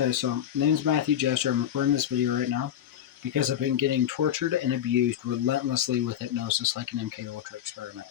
Okay, so my name's Matthew Jester. I'm recording this video right now because I've been getting tortured and abused relentlessly with hypnosis like an MK Ultra experiment.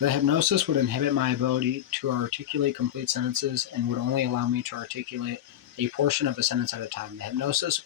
The hypnosis would inhibit my ability to articulate complete sentences and would only allow me to articulate a portion of a sentence at a time. The hypnosis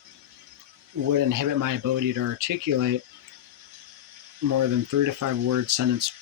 would inhibit my ability to articulate more than 3 to 5 word sentence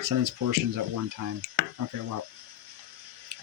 sentence portions at one time. Okay, well,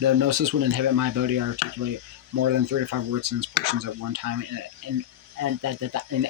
the hypnosis would inhibit my ability to articulate more than 3 to 5 word sentence portions at one time and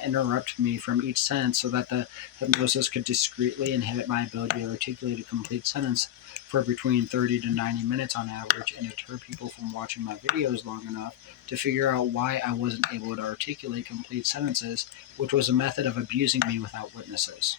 interrupt me from each sentence so that the hypnosis could discreetly inhibit my ability to articulate a complete sentence for between 30 to 90 minutes on average and deter people from watching my videos long enough to figure out why I wasn't able to articulate complete sentences, which was a method of abusing me without witnesses.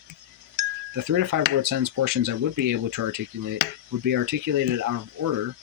The 3 to 5 word sentence portions I would be able to articulate would be articulated out of order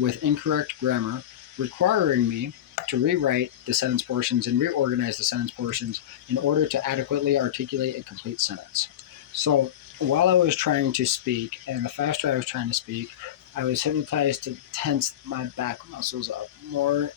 with incorrect grammar, requiring me to rewrite the sentence portions and reorganize the sentence portions in order to adequately articulate a complete sentence. So while I was trying to speak, and the faster I was trying to speak, I was hypnotized to tense my back muscles up more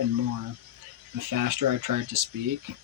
and more the faster I tried to speak,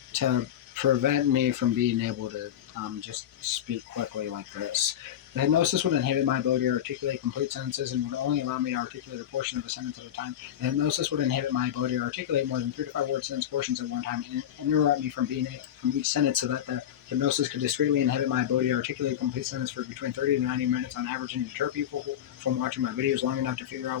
to prevent me from being able to just speak quickly like this. The hypnosis would inhibit my ability to articulate complete sentences and would only allow me to articulate a portion of a sentence at a time. The hypnosis would inhibit my ability to articulate more than 3 to 5 word sentence portions at one time and interrupt me from each sentence so that the hypnosis could discreetly inhibit my ability to articulate a complete sentence for between 30 to 90 minutes on average and deter people from watching my videos long enough to figure out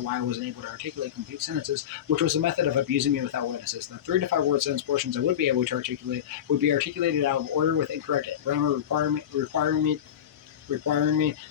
why I wasn't able to articulate complete sentences, which was a method of abusing me without witnesses. The 3 to 5 word sentence portions I would be able to articulate would be articulated out of order with incorrect grammar, requiring me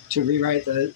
to rewrite the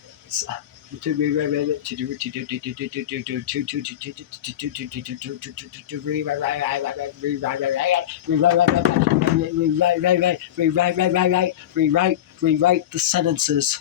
rewrite the sentences.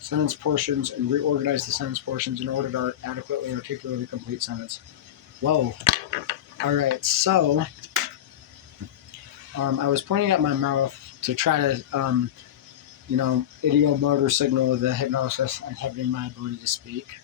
Sentence portions and reorganize the sentence portions in order to adequately articulate a complete sentence. Whoa. Alright, so I was pointing at my mouth to try to, idiomotor signal the hypnosis inhibiting my ability to speak.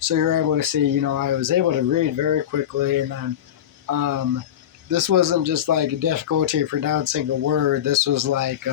So you're able to see, I was able to read very quickly, and then this wasn't just like difficulty pronouncing a word. This was like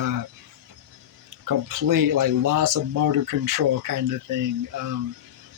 complete like loss of motor control kind of thing.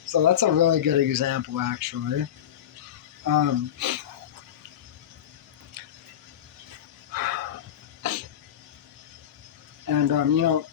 So that's a really good example, actually. And ow.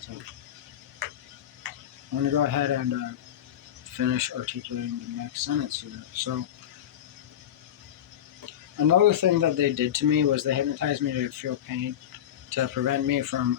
So I'm going to go ahead and finish articulating the next sentence here. So another thing that they did to me was they hypnotized me to feel pain to prevent me from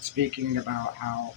speaking about how,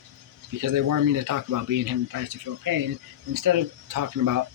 because they wanted me to talk about being hypnotized to feel pain, instead of talking about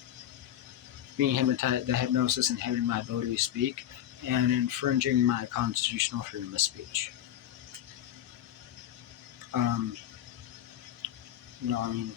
being hypnotized, the hypnosis inhibiting my ability to speak and infringing my constitutional freedom of speech.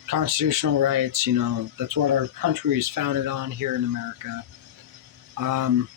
Constitutional rights, that's what our country is founded on here in America. And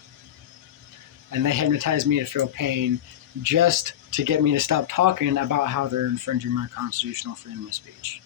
they hypnotized me to feel pain just to get me to stop talking about how they're infringing my constitutional freedom of speech.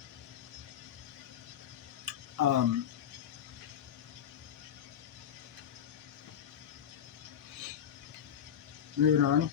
Moving on.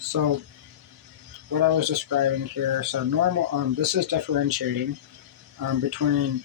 So what I was describing here, so normal, this is differentiating between,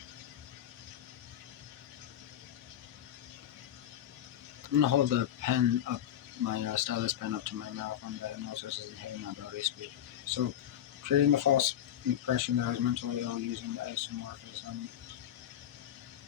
I'm going to hold the pen up, my stylus pen up to my mouth on the hypnosis is inhibiting my ability to speak. So creating the false impression that I was mentally ill using the isomorphism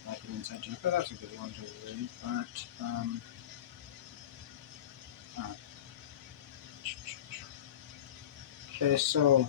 like an inside joke, but that's a good one to read. But okay, so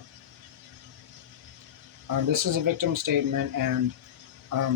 this is a victim statement, and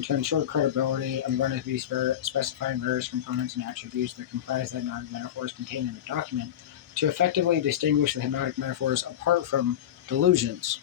to ensure credibility, I'm going to be specifying various components and attributes that comprise the hypnotic metaphors contained in the document to effectively distinguish the hypnotic metaphors apart from delusions.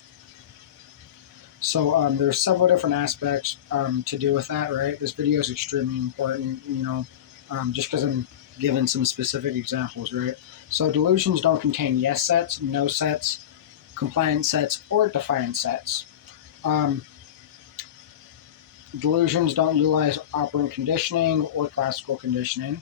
So there's several different aspects to do with that, right? This video is extremely important, just because I'm giving some specific examples, right? So delusions don't contain yes sets, no sets, compliant sets, or defiant sets. Um, Delusions don't utilize operant conditioning or classical conditioning.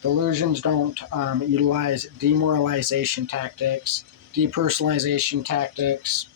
Delusions don't utilize demoralization tactics, depersonalization tactics,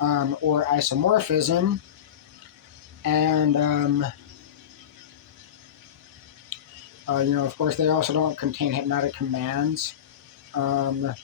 or isomorphism. And, of course, they also don't contain hypnotic commands. Let's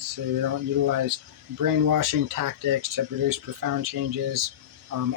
see, they don't utilize brainwashing tactics to produce profound changes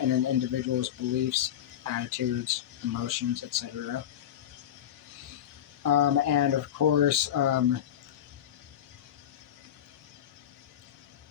in an individual's beliefs, attitudes, emotions, etc. And of course,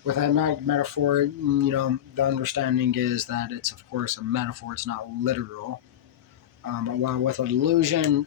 with a hypnotic metaphor, the understanding is that it's, of course, a metaphor, it's not literal. While with a delusion,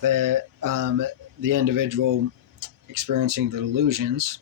the individual experiencing the delusions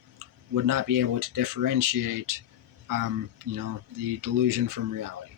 would not be able to differentiate, the delusion from reality.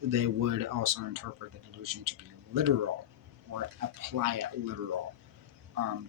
They would also interpret the delusion to be literal or apply it literal. Um,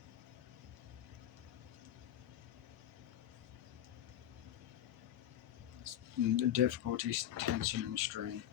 Difficulties, tension, and strain.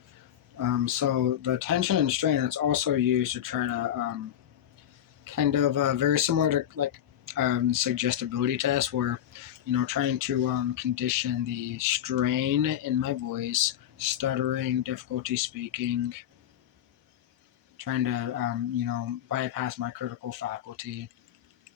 So the tension and strain, it's also used to try to kind of very similar to like suggestibility tests, where trying to condition the strain in my voice, stuttering, difficulty speaking, trying to bypass my critical faculty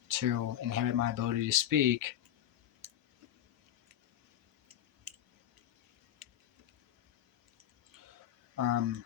to inhibit my ability to speak. Um,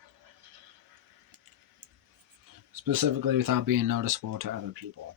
Specifically without being noticeable to other people.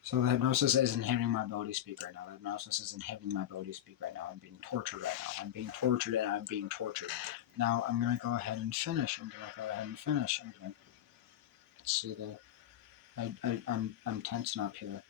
So the hypnosis is inhibiting my ability to speak right now. The hypnosis is inhibiting my ability to speak right now. I'm being tortured right now. I'm being tortured and I'm being tortured. Now I'm going to go ahead and finish. I'm going to see the... I'm tensing up here.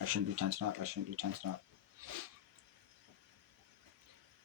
I shouldn't be tensing up.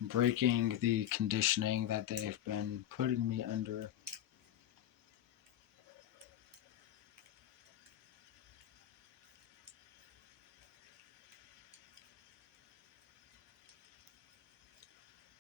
Breaking the conditioning that they've been putting me under.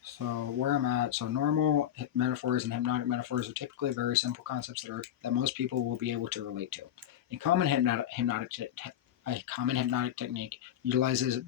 So where I'm at, so normal metaphors and hypnotic metaphors are typically very simple concepts that most people will be able to relate to. A common hypnotic technique utilizes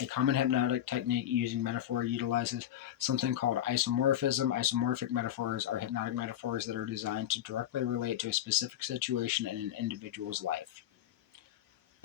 a common hypnotic technique using metaphor utilizes something called isomorphism. Isomorphic metaphors are hypnotic metaphors that are designed to directly relate to a specific situation in an individual's life.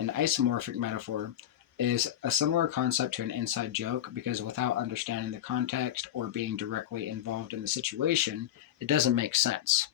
An isomorphic metaphor is a similar concept to an inside joke because without understanding the context or being directly involved in the situation, it doesn't make sense.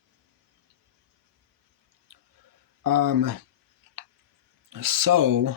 So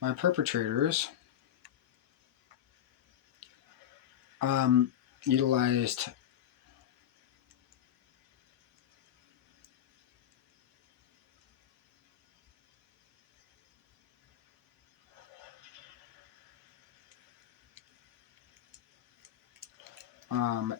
my perpetrators utilized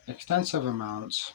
extensive amounts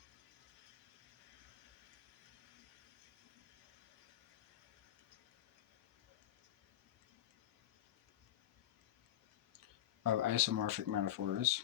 of isomorphic metaphors.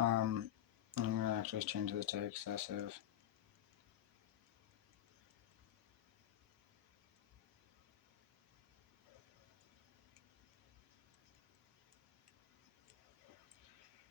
I'm going to actually change this to excessive.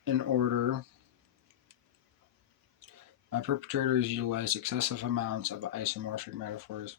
In order, my perpetrators utilize excessive amounts of isomorphic metaphors.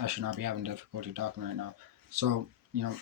I should not be having difficulty talking right now. So, I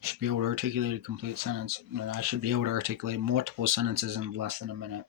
should be able to articulate a complete sentence, and I should be able to articulate multiple sentences in less than a minute.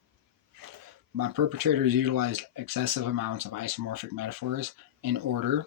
My perpetrators utilized excessive amounts of isomorphic metaphors in order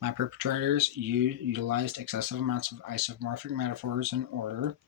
My perpetrators utilized excessive amounts of isomorphic metaphors in order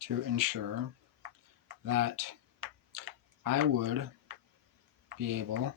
to ensure that I would be able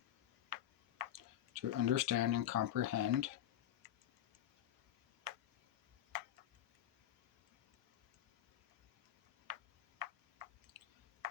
to understand and comprehend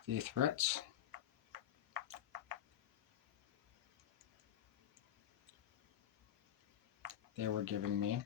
the threats they were giving me,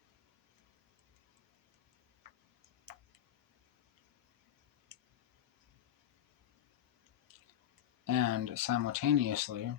and simultaneously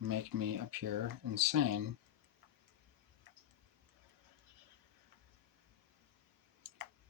make me appear insane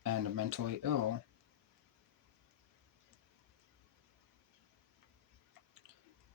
and mentally ill,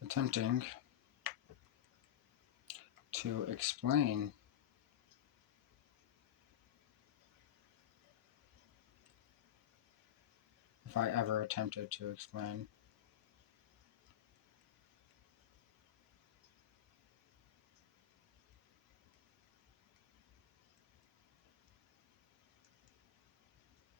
attempting to explain, if I ever attempted to explain,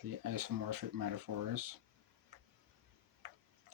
the isomorphic metaphors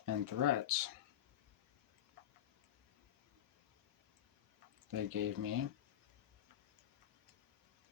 and threats they gave me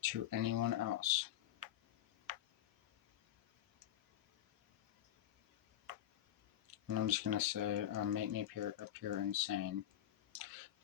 to anyone else. And I'm just going to say, make me appear insane.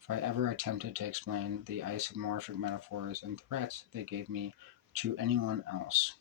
If I ever attempted to explain the isomorphic metaphors and threats they gave me to anyone else.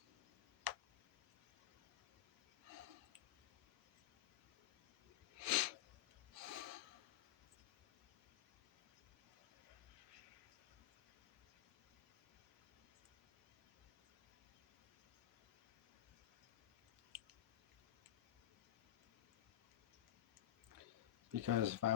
Because if I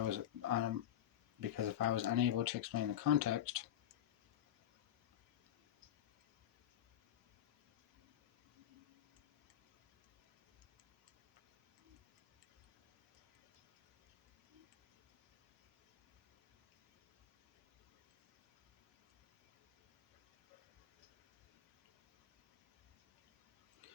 was unable to explain the context,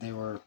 they were.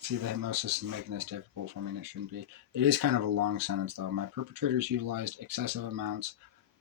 See, the hypnosis is making this difficult for me, and it shouldn't be. It is kind of a long sentence, though. My perpetrators utilized excessive amounts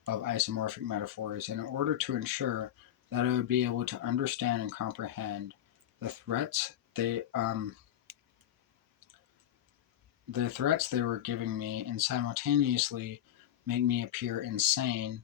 of isomorphic metaphors in order to ensure that I would be able to understand and comprehend the threats they were giving me, and simultaneously make me appear insane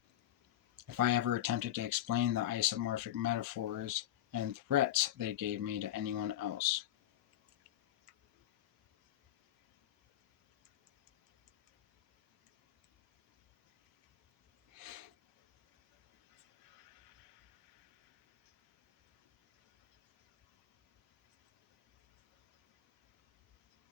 if I ever attempted to explain the isomorphic metaphors and threats they gave me to anyone else.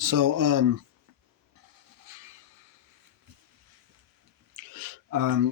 So,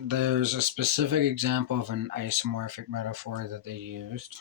there's a specific example of an isomorphic metaphor that they used.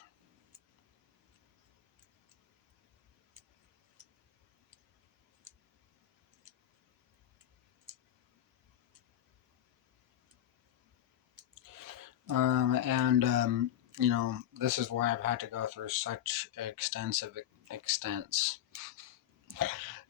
This is why I've had to go through such extensive extents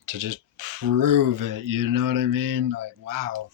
to just prove it, you know what I mean? Like, wow.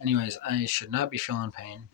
Anyways, I should not be feeling pain.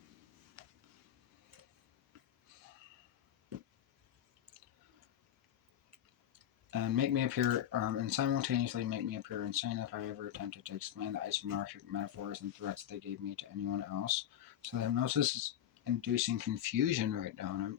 and make me appear and simultaneously make me appear insane if I ever attempted to explain the isomorphic metaphors and threats they gave me to anyone else. So the hypnosis is inducing confusion right now, and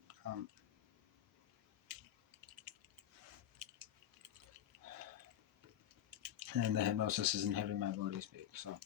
and the hypnosis isn't having my body speak. So,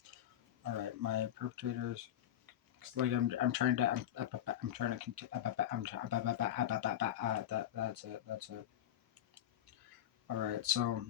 all right, my perpetrators. It's like I'm trying to I'm trying to continue. That's it. That's it. All right, so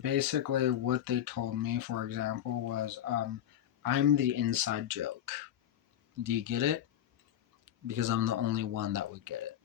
basically what they told me, for example, was I'm the inside joke. Do you get it? Because I'm the only one that would get it.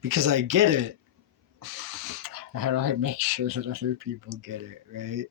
Because I get it. How do I make sure that other people get it, right?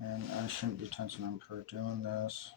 And I shouldn't be tensing on for doing this.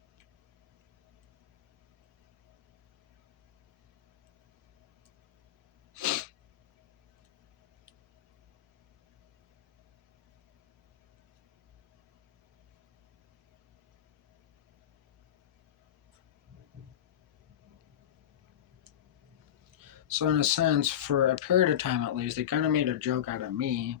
So in a sense, for a period of time at least, they kind of made a joke out of me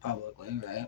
publicly, right?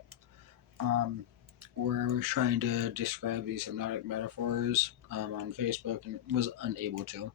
Where I was trying to describe these hypnotic metaphors on Facebook and was unable to.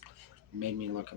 It made me look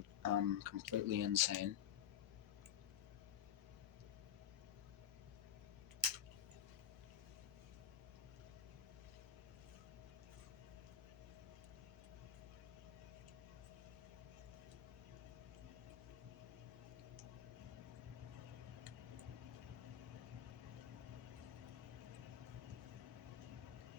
completely insane.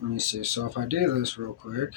Let me see. So if I do this real quick,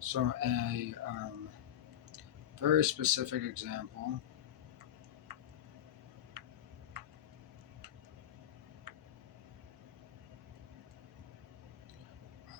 so a very specific example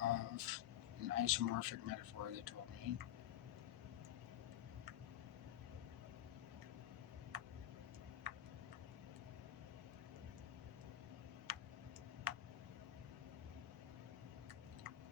of an isomorphic metaphor they told me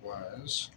was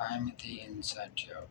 I'm the inside joke.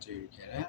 Do you get it?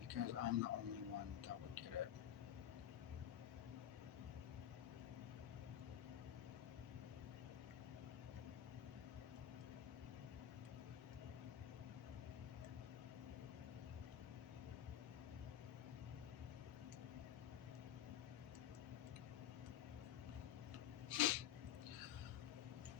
Because I'm the only one that would get it.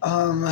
Um,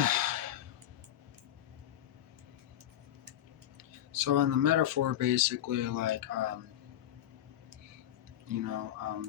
so in the metaphor, basically, like, you know, no,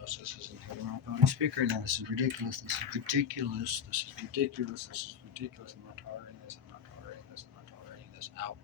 this isn't hitting my body speaker. No, this is ridiculous. This is ridiculous. This is ridiculous. This is ridiculous. I'm not tolerating this. I'm not tolerating this. I'm not tolerating this. Out.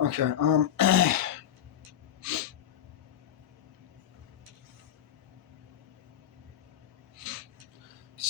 Okay.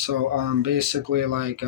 So basically like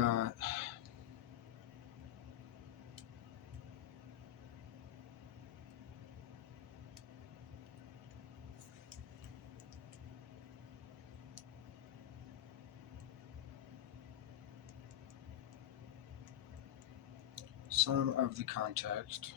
some of the context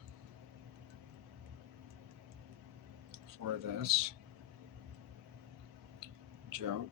for this joke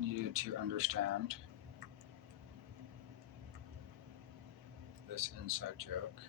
needed to understand this inside joke.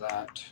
That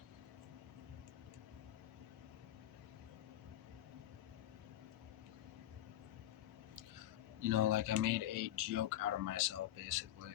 like I made a joke out of myself basically.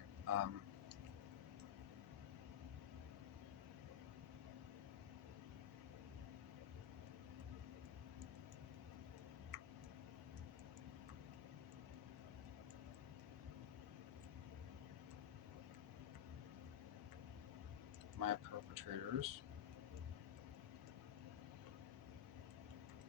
My perpetrators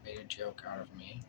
made a joke out of me.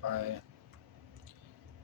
By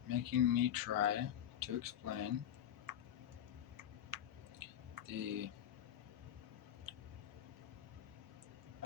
making me try to explain the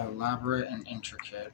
elaborate and intricate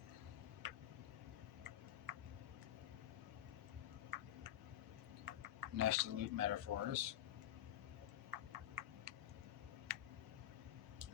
nested loop metaphors.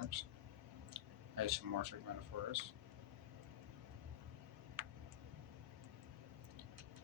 Oops. Isomorphic metaphors.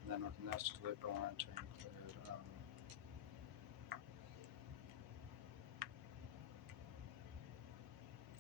And then with nested loop, I want to include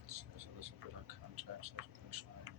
so this will be our context, this punchline.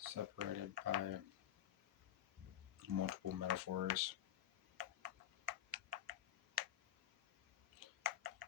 Separated by multiple metaphors.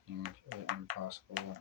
Making it impossible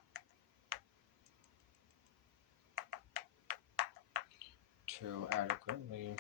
to adequately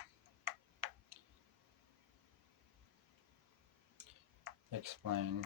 explain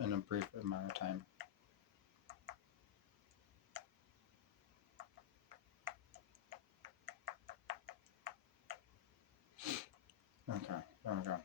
in a brief amount of time. Okay, there we go.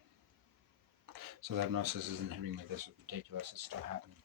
So the hypnosis isn't hitting me. This is ridiculous. It's still happening.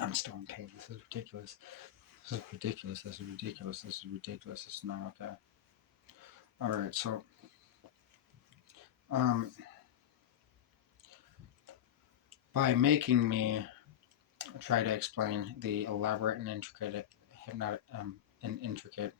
I'm still in pain. This is ridiculous. This is ridiculous. This is ridiculous. This is ridiculous. This is not okay. Alright, so by making me try to explain the elaborate and intricate hypnotic and intricate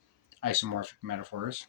isomorphic metaphors,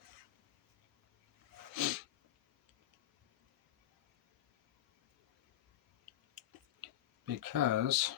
because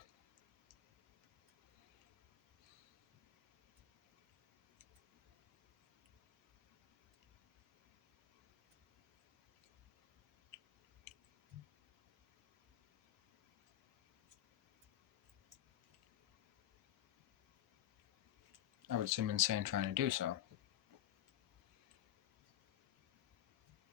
I would seem insane trying to do so.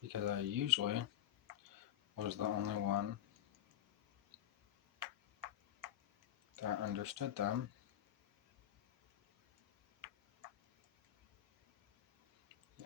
because I usually was the only one that understood them.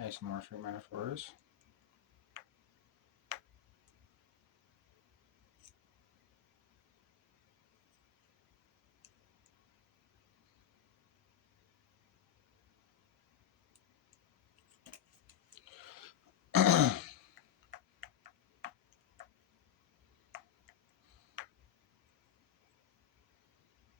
Isomorphic metaphors.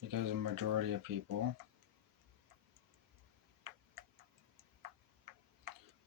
Because a majority of people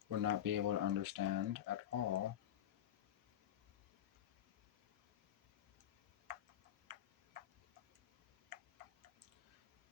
would not be able to understand at all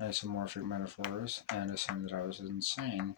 isomorphic metaphors and assumed that I was insane.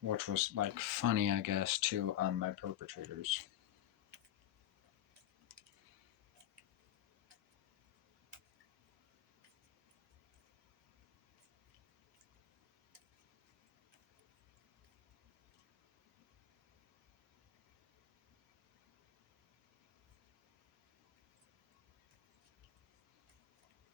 Which was like funny, I guess, to my perpetrators.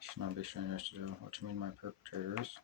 Should not be strangers to do. What do you mean, my perpetrators?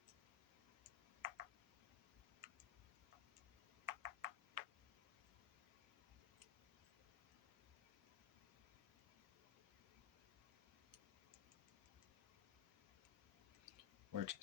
Which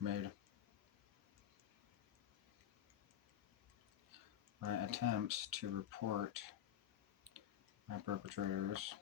made my attempts to report my perpetrators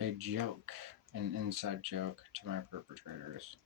a joke, an inside joke to my perpetrators.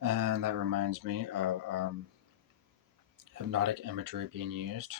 And that reminds me of hypnotic imagery being used.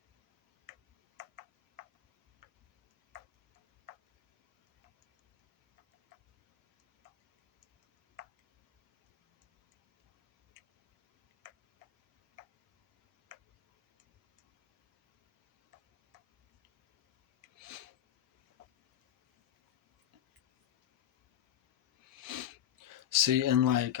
See, and like,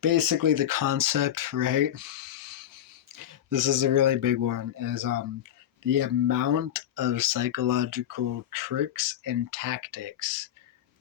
basically the concept, right? This is a really big one, is the amount of psychological tricks and tactics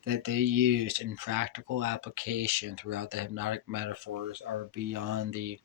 that they used in practical application throughout the hypnotic metaphors are beyond the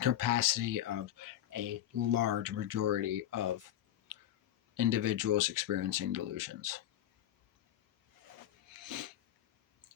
capacity of a large majority of individuals experiencing delusions.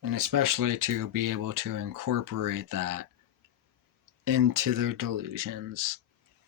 And especially to be able to incorporate that into their delusions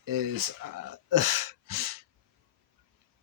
is,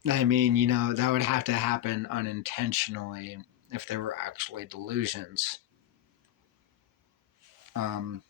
I mean, that would have to happen unintentionally if they were actually delusions. Um,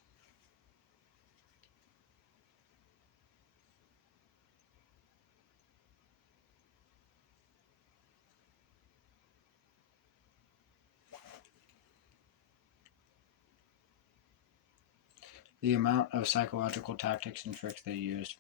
the amount of psychological tactics and tricks they used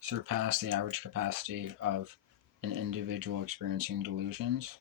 surpass the average capacity of an individual experiencing delusions,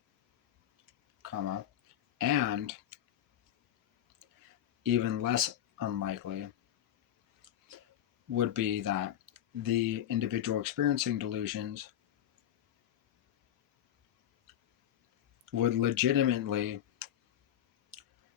comma, and even less unlikely would be that the individual experiencing delusions would legitimately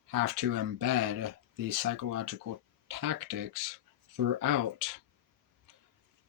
have to embed the psychological tactics throughout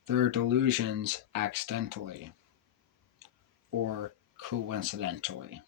their delusions accidentally or coincidentally.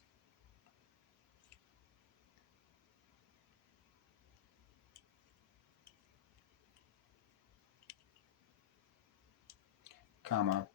Comma.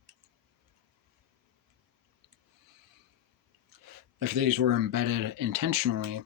If these were embedded intentionally,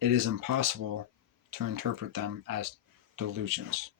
it is impossible to interpret them as delusions.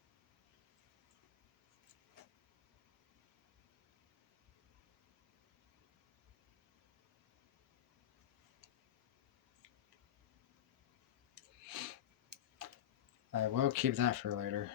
I will keep that for later.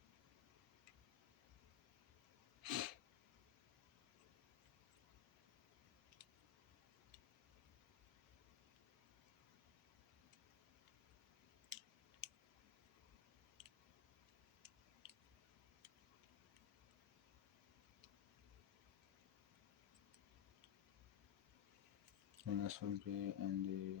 And this would be in the,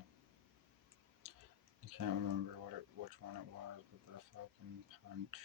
I can't remember which one it was, but the Falcon Punch,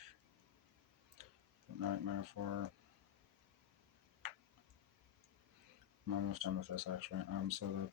Hypnotic Metaphor. I'm almost done with this actually. So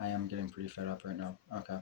I am getting pretty fed up right now. Okay.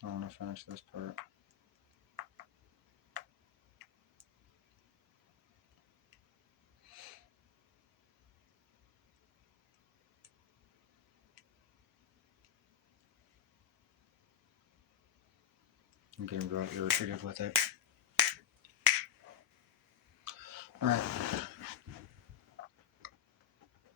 I want to finish this part. I'm getting really irritated with it. Alright.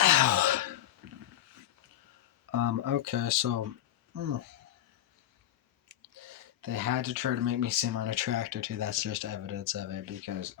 Ow. Okay, so they had to try to make me seem unattractive too. That's just evidence of it because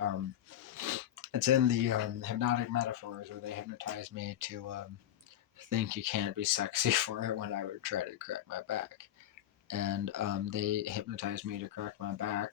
it's in the hypnotic metaphors where they hypnotize me to think you can't be sexy for it when I would try to crack my back. And they hypnotized me to crack my back.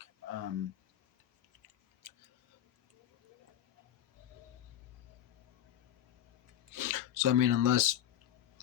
So, I mean, unless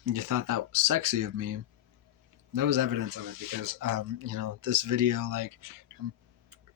you thought that was sexy of me, that was evidence of it because, this video, like, I'm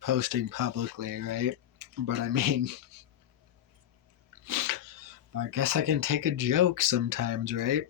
posting publicly, right? But I mean, I guess I can take a joke sometimes, right?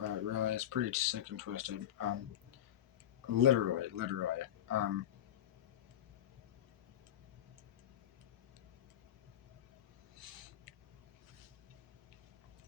But really, it's pretty sick and twisted. Literally.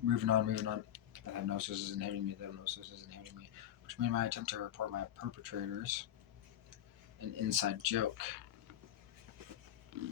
Moving on. The hypnosis is inhibiting me, which made my attempt to report my perpetrators an inside joke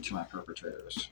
to my perpetrators.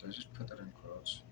Did I just put that in quotes?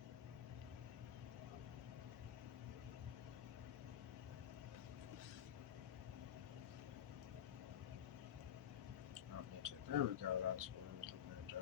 I don't need to. There we go, that's what I was looking to do.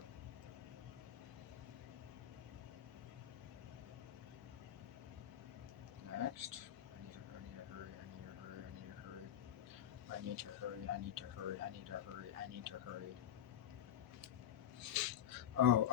Next. I need to hurry. Oh,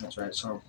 that's right, so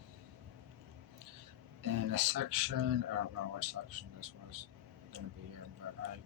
in a section, I don't know what section this was going to be in, but I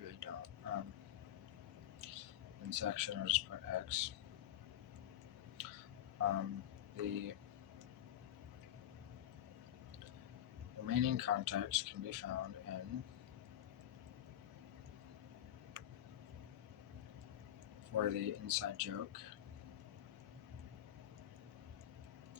really don't. In section, I'll just put X. The remaining context can be found in or the inside joke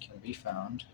can be found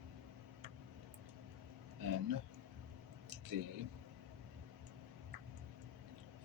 in the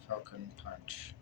Falcon Punch.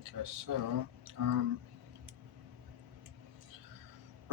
Okay, so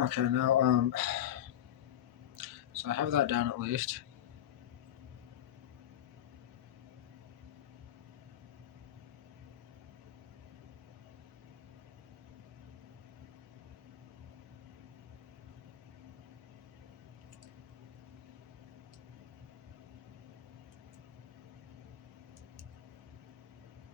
okay, now so I have that down at least.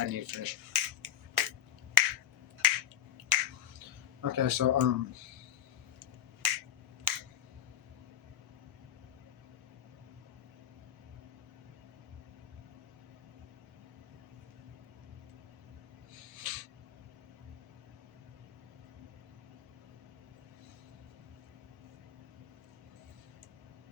I need to finish. Okay, so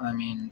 I mean,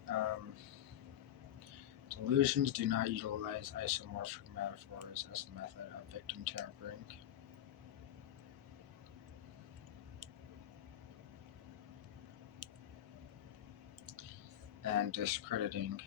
delusions do not utilize isomorphic metaphors as a method of victim tampering. And discrediting.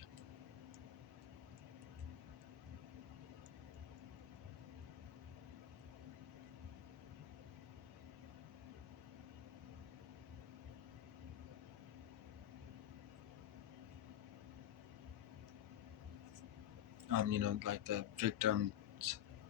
Like the victim's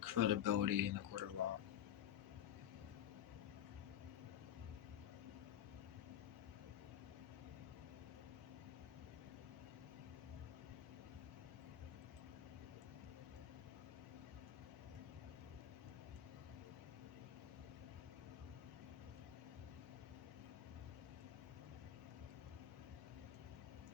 credibility in the court of law.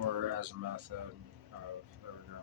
Or as a method of, there we go.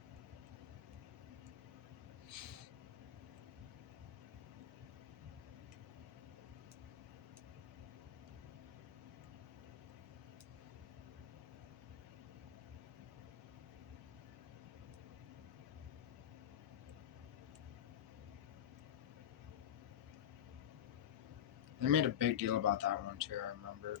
They made a big deal about that one too, I remember.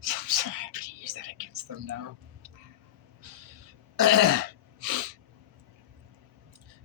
So I'm so happy to use that against them now.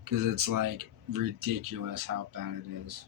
Because it's like ridiculous how bad it is.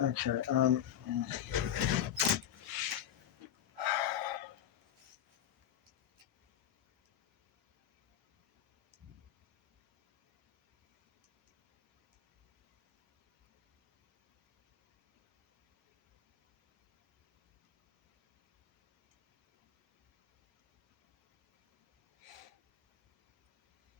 Okay,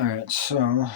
All right, so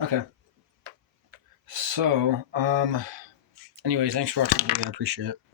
okay. So anyways, thanks for watching the video. I appreciate it.